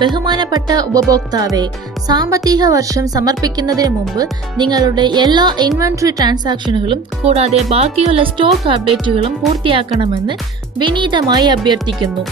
ബഹുമാനപ്പെട്ട ഉപഭോക്താവെ, സാമ്പത്തിക വർഷം സമർപ്പിക്കുന്നതിന് മുമ്പ് നിങ്ങളുടെ എല്ലാ ഇൻവെന്ററി ട്രാൻസാക്ഷനുകളും കൂടാതെ ബാക്കിയുള്ള സ്റ്റോക്ക് അപ്ഡേറ്റുകളും പൂർത്തിയാക്കണമെന്ന് വിനീതമായി അഭ്യർത്ഥിക്കുന്നു.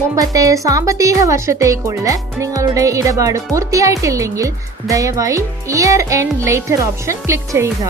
മുമ്പത്തെ സാമ്പത്തിക വർഷത്തേക്കുള്ള നിങ്ങളുടെ ഇടപാട് പൂർത്തിയായിട്ടില്ലെങ്കിൽ ദയവായി year end later option click ചെയ്യുക.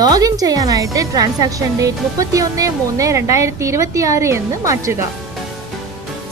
ലോഗിൻ ചെയ്യാനായിട്ട് ട്രാൻസാക്ഷൻ ഡേറ്റ് 31/3/2026 എന്ന് മാറ്റുക.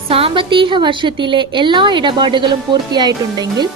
സാമ്പത്തിക വർഷത്തിലെ എല്ലാ ഇടപാടുകളും പൂർത്തിയായിട്ടുണ്ടെങ്കിൽ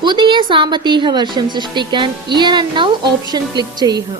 പുതിയ സാമ്പത്തിക വർഷം സൃഷ്ടിക്കാൻ year and now option click ചെയ്യുക.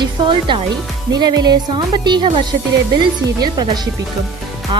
ഡിഫോൾട്ടായി നിലവിലെ സാമ്പത്തിക വർഷത്തിലെ ബിൽ സീരിയൽ പ്രദർശിപ്പിക്കും.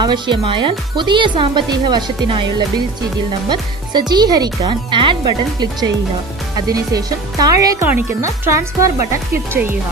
ആവശ്യമായാൽ പുതിയ സാമ്പത്തിക വർഷത്തിനായുള്ള ബിൽ സീരിയൽ നമ്പർ സജ്ജീകരിക്കാൻ ആഡ് ബട്ടൺ ക്ലിക്ക് ചെയ്യുക. അതിനുശേഷം താഴെ കാണിക്കുന്ന ട്രാൻസ്ഫർ ബട്ടൺ ക്ലിക്ക് ചെയ്യുക.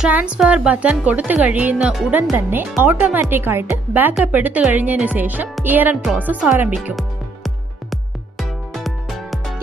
ട്രാൻസ്ഫർ ബട്ടൺ കൊടുത്തു കഴിയുന്ന ഉടൻ തന്നെ ഓട്ടോമാറ്റിക് ആയിട്ട് ബാക്കപ്പ് എടുത്തു കഴിഞ്ഞതിന് ശേഷം ഇയർ എൻഡ് പ്രോസസ് ആരംഭിക്കും.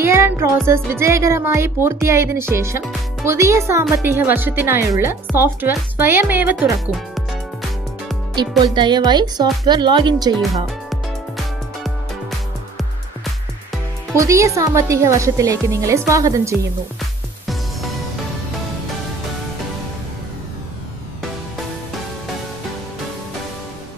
ഇയർ എൻഡ് പ്രോസസ് വിജയകരമായി പൂർത്തിയായതിനു ശേഷം പുതിയ സാമ്പത്തിക വർഷത്തിനായുള്ള സോഫ്റ്റ്വെയർ സ്വയമേവ തുറക്കും. ഇപ്പോൾ ദയവായി സോഫ്റ്റ്വെയർ ലോഗിൻ ചെയ്യുക. പുതിയ സാമ്പത്തിക വർഷത്തിലേക്ക് നിങ്ങളെ സ്വാഗതം ചെയ്യുന്നു.